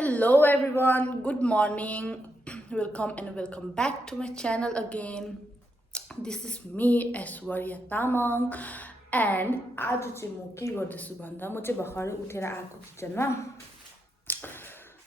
Hello everyone, good morning. Welcome and welcome back to my channel again. This is me Aishwarya Tamang and आज चाहिँ म के गर्दैछु भन्दा म चाहिँ भर्खरै उठेर आएको किचनमा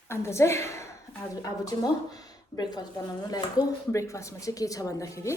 अन्त चाहिँ अब चाहिँ म ब्रेकफास्ट बनाउन लागेको ब्रेकफास्टमा चाहिँ के छ भन्दाखेरि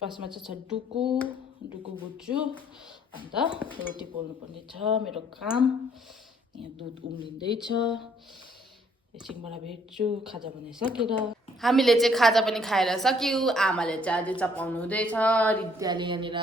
फर्स्टमा चाहिँ छ डुकु भुट्छु अन्त रोटी पोल्नु पर्ने छ मेरो काम यहाँ दुध उम्लिँदैछ एकछिनबाट भेट्छु खाजा बनाइसकेर हामीले चाहिँ खाजा पनि खाएर सक्यौँ आमाले चाहिँ आज चपाउनु हुँदैछ रिद्याले यहाँनिर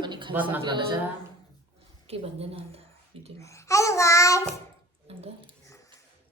पनि खाइसक्यो के भन्दैन अन्त भिडियोमा Hello guys. अन्त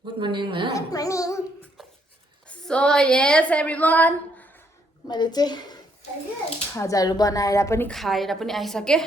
good morning Good morning. So yes everyone मैले चाहिँ खाजाहरू बनाएर पनि खाएर पनि आइसकेँ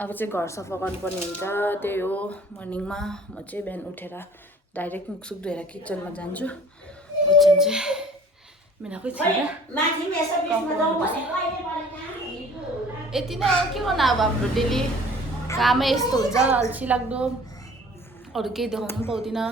अब चाहिँ घर सफा गर्नुपर्ने हुन्छ त्यही हो मर्निङमा म चाहिँ बिहान उठेर डाइरेक्ट मुखसुख धोएर किचनमा जान्छु किचन चाहिँ मिनाकै छैन यति नै हो के गर्नु अब हाम्रो डेली कामै यस्तो हुन्छ अल्छी लाग्दो अरू केही देखाउनु पनि पाउँदिनँ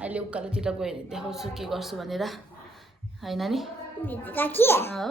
अहिले उकालोतिर गयो भने देखाउँछु के गर्छु भनेर होइन नि Kaki. हो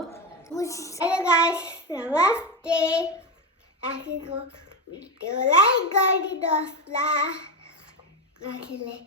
Hello guys. Namaste. Akiko video like गरिदिनुहोस् ल आखिरले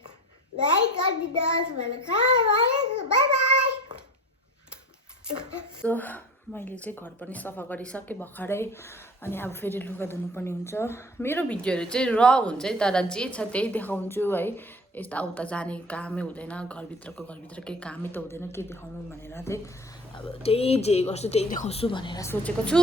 लाइक गरिदिनुहोस् भनेर बाई बाई सो मैले चाहिँ घर पनि सफा गरिसकेँ भर्खरै अनि अब फेरि लुगा धुनुपर्ने हुन्छ मेरो भिडियोहरू चाहिँ र हुन्छ है तर जे छ त्यही देखाउँछु है यताउता जाने कामै हुँदैन घरभित्रको केही कामै त हुँदैन के देखाउनु भनेर चाहिँ अब त्यही जे गर्छु त्यही देखाउँछु भनेर सोचेको छु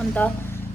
अन्त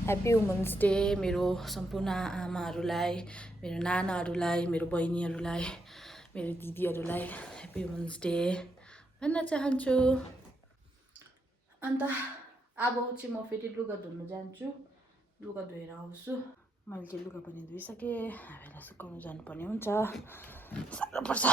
ह्याप्पी वुमेन्स डे मेरो सम्पूर्ण आमाहरूलाई मेरो नानाहरूलाई मेरो बहिनीहरूलाई मेरो दिदीहरूलाई ह्याप्पी वुमेन्स डे भन्न चाहन्छु अन्त अब चाहिँ म फेरि लुगा धुनु जान्छु लुगा धोएर आउँछु मैले चाहिँ लुगा पनि धोइसकेँ बेला सुकाउनु जानुपर्ने हुन्छ साह्रो पर्छ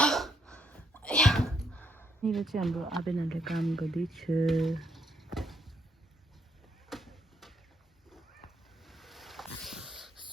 मेरो चाहिँ हाम्रो आबेनाले काम गर्दैछ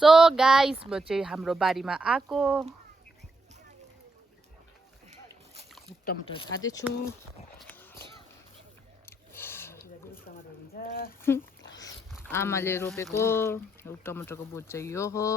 सो गाइस म चाहिँ हाम्रो बारीमा आएको टमाटर खाँदैछु आमाले रोपेको टमाटरको बोट चाहिँ यो हो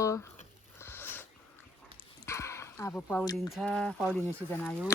अब पौलिने सिजन आयो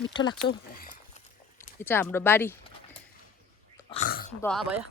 मिठो लाग्छ हौ यो चाहिँ हाम्रो बारी दहा भयो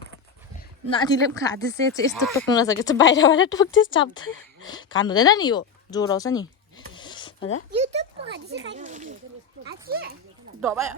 नानीले पनि खाँदैछ चाहिँ यस्तो टोक्नु नसकेको छ बाहिर टोक्दैछ चाप्दै खानु हुँदैन नि यो ज्वरो आउँछ नि हजुर युट्युब को खादिस खाइ दहा भयो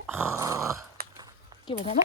के भन्छ आमा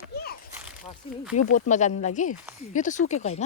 यो बोटमा जानु लागि यो त सुकेको होइन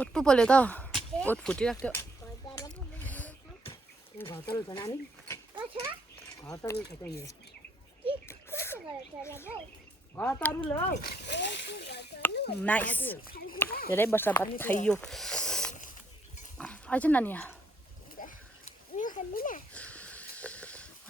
ओट पो पोल्यो त ओट फुटिरहेको थियो नाइस धेरै वर्ष बाद खाइयो आइज नानी यहाँ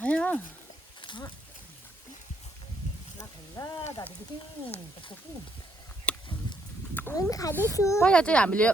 होइन पहिला चाहिँ हामीले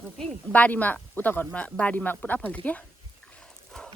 बारीमा उता घरमा बारीमा पुरा फल्थ्यो क्या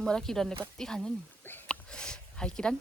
मलाई किरणले कति खान्छ नि खाइ किरण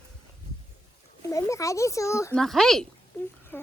नखाइ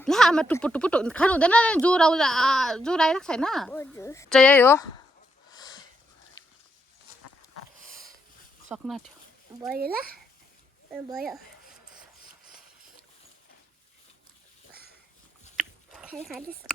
ल आमा टुप्पो खानु हुँदैन ज्वरो आइरहेको छैन चाहिँ यही हो सक्नु आँट्यो भयो ल भयो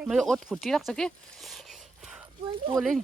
मेरो ओठ फुटिरहेको छ कि पोले नि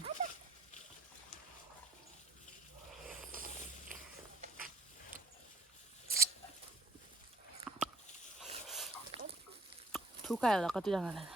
थुकायो होला कतिजनालाई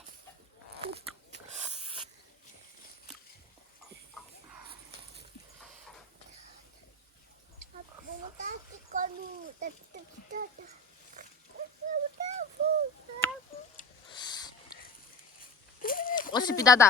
ओसिपी दादा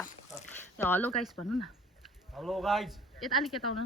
हेलो गाइस भन्नु न हेलो गाइज यता अलिक यता आउनु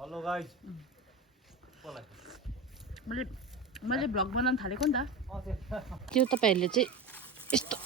हेलो गाइज मैले मैले भ्लग बनाउन थालेको नि त त्यो तपाईँहरूले चाहिँ यस्तो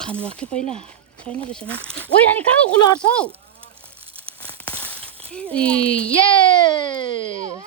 खानुभएको थियो पहिला छैन रहेछ नि ओइ नानी कहाँ लड्छ हौ ए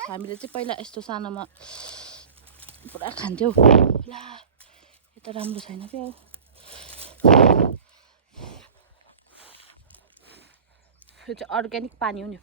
हामीले चाहिँ पहिला यस्तो सानोमा पुरा खान्थ्यौ ला यो त राम्रो छैन क्या हौ यो चाहिँ अर्ग्यानिक पानी हो नि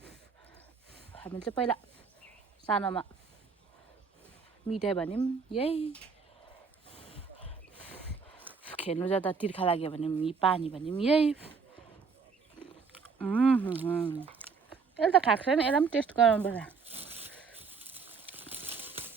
हामीले चाहिँ पहिला सानोमा मिठाई भन्यौँ यही खेल्नु जाँदा तिर्खा लाग्यो भने यही पानी भन्यौँ यही यसले त खाएको छैन यसलाई पनि टेस्ट गराउनु पर्छ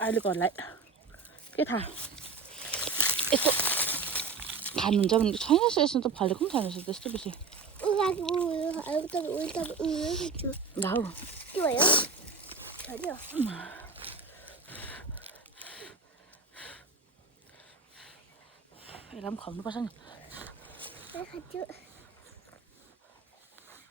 अहिलेकोहरूलाई के थाहा यस्तो खानुहुन्छ भने छैन रहेछ यसमा त फलेको पनि छैन रहेछ त्यस्तो बेसी ला हौ के भयो छोड्यो यसलाई पनि खुवाउनुपर्छ नि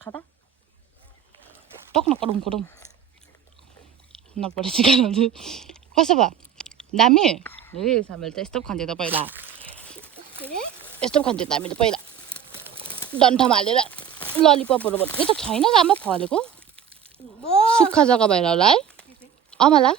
खाँदा टक्न कडुम कडुम नपढे सिकाउनु कसो भयो दामी ए हामीले त यस्तो पो खान्थ्यो त पहिला यस्तो पो खान्थ्यो त हामीले पहिला डन्ठामा हालेर ललिपपहरू भन्नु यो त छैन आमा फलेको सुक्खा जग्गा भएर होला है अमला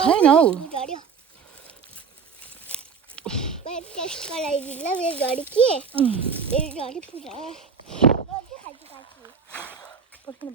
छैन हौ टेस्ट गराइदिनु ल मेरो घडी के मेरो घडी पुरा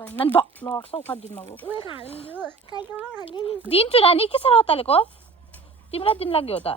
नानी लड्छ हौ खाँदिनु अब उयो खान्छु काइकोमा खाँदैन दिन्छु नानी के साह्रो हतालेको तिमीलाई दिन लाग्यो हो त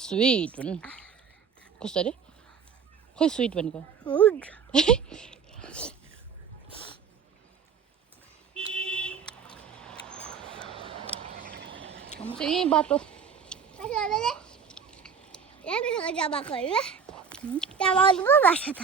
स्विट भन् कस्तो अरे खोइ स्विट भनेको यही बाटो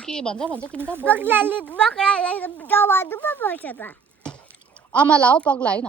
के भन्छ तिमी त अमला हो पग्ला होइन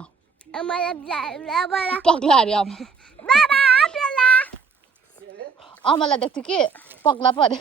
पग्ला अरे अमला देख्थ्यो कि पग्ला पो अरे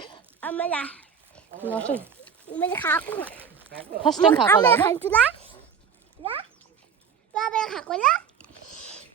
फर्स्ट टाइम खाएको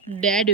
ड्याडी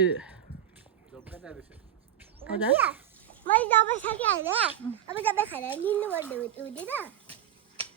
मैले दबाई सकिहालेँ अब दबाई खाएर लिनुपर्ने हुँदैन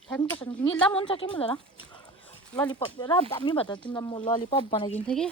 खानुपर्छ नि निल्दा पनि हुन्छ कि हुँदैन ललिपप र दामी भएर तिमीलाई म ललिपप बनाइदिन्थेँ कि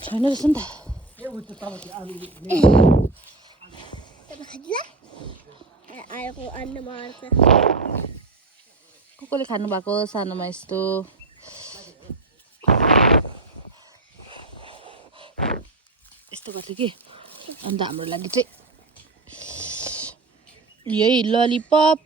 छैन रहेछ नि त कसले खानुभएको सानोमा यस्तो यस्तो गर्थ्यो कि अन्त हाम्रो लागि चाहिँ यही ललिपप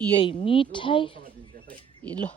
यही मिठाई ल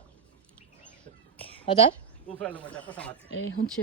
हजुर ए हुन्छ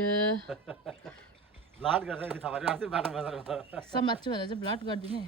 समात्छु भनेर चाहिँ ब्लड गरिदिने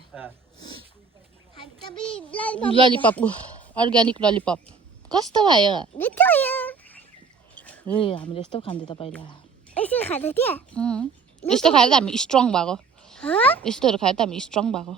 ललिपप अर्ग्यानिक ललिपप कस्तो भयो ए हामीले यस्तो खान्थ्यो त पहिला यस्तो खाएर त हामी स्ट्रङ भएको यस्तोहरू खाएर त हामी स्ट्रङ भएको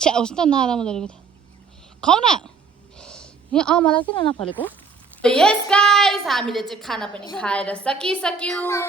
छ्या होस् त नालामा झरेको त खाऊ न यहाँ मलाई किन नफलेको यस गाइस हामीले चाहिँ खाना पनि खाएर सकिसक्यौँ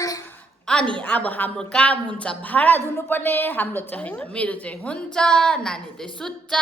अनि अब हाम्रो काम हुन्छ भाँडा धुनुपर्ने हाम्रो चाहिँ होइन मेरो चाहिँ हुन्छ नानी चाहिँ सुत्छ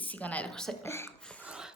सिकन आइरहेको छ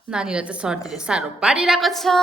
नानीलाई चाहिँ सर्दीले साह्रो पारिरहेको छ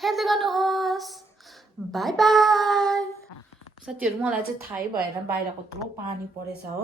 हेर्दै गर्नुहोस् बाई बाई साथीहरू मलाई चाहिँ थाहै भएन बाहिर कत्रो पानी परेछ हो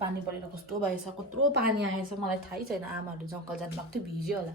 पानी परेर कस्तो भएछ कत्रो पानी आएछ मलाई थाहै छैन आमाहरू जङ्गल जानुभएको थियो भिज्यो होला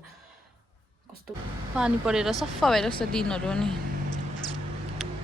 कस्तो पानी परेर सफा भइरहेको छ दिनहरू नि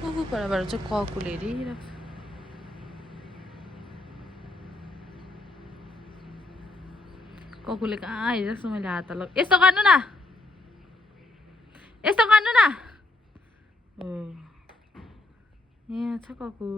परबाट चाहिँ ककुले हेरिरहेको छ ककुले कहाँ हेरिरहेको छु मैले हात लग यस्तो गर्नु न यस्तो गर्नु न यहाँ छ ककु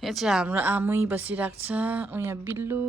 यहाँ चाहिँ हाम्रो आमै बसिरहेको छ यहाँ बिल्लु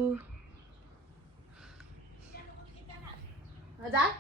हजुर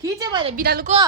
खिचेँ मैले बिरालोको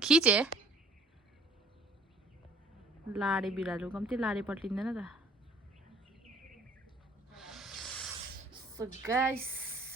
खिचेँ लाडे बिरालो कम्ती लाडे पल्टिँदैन त सो गाइस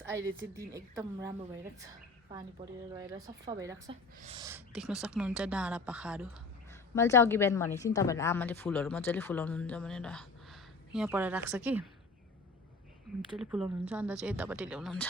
अहिले चाहिँ दिन एकदम राम्रो भइरहेको छ पानी परेर गएर सफा भइरहेको छ देख्न सक्नुहुन्छ डाँडा पाखाहरू मैले चाहिँ अघि बिहान भनेको थिएँ नि तपाईँहरूलाई आमाले फुलहरू मजाले फुलाउनुहुन्छ भनेर यहाँ पर राख्छ कि मजाले फुलाउनुहुन्छ अन्त चाहिँ यतापट्टि ल्याउनुहुन्छ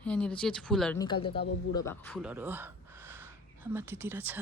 यहाँनिर चाहिँ फुलहरू निकाल्दा त अब बुढो भएको फुलहरू हो माथितिर छ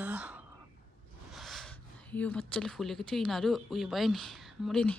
यो मजाले फुलेको थियो यिनीहरू उयो भयो नि मऱ्यो नि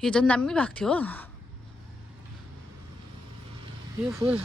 यो झन् दामी भएको थियो हो यो फुल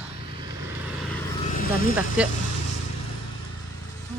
दामी भएको थियो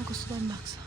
कस्तो दामी भएको छ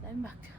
दामी भएको थियो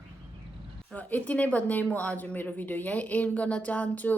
र यति नै भन्दै म आज मेरो भिडियो यहीँ एन्ड गर्न चाहन्छु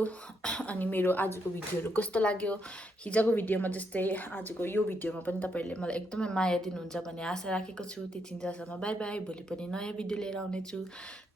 अनि मेरो आजको भिडियोहरू कस्तो लाग्यो हिजोको भिडियोमा जस्तै आजको यो भिडियोमा पनि तपाईँहरूले मलाई एकदमै माया दिनुहुन्छ भन्ने आशा राखेको छु त्यतिन्जेलसम्म बाई बाई भोलि पनि नयाँ भिडियो लिएर आउनेछु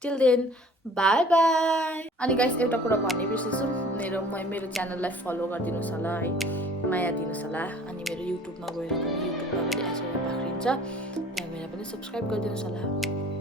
टिल देन बाई बाई अनि गाइस एउटा कुरा भन्ने बिर्सेछु मेरो च्यानललाई फलो गरिदिनुहोस् होला है माया दिनुहोस् होला अनि मेरो युट्युबमा गएर पनि युट्युबमा पनि एसोरा पाखरिन्छ त्यहाँ गएर पनि सब्सक्राइब गरिदिनुहोस् होला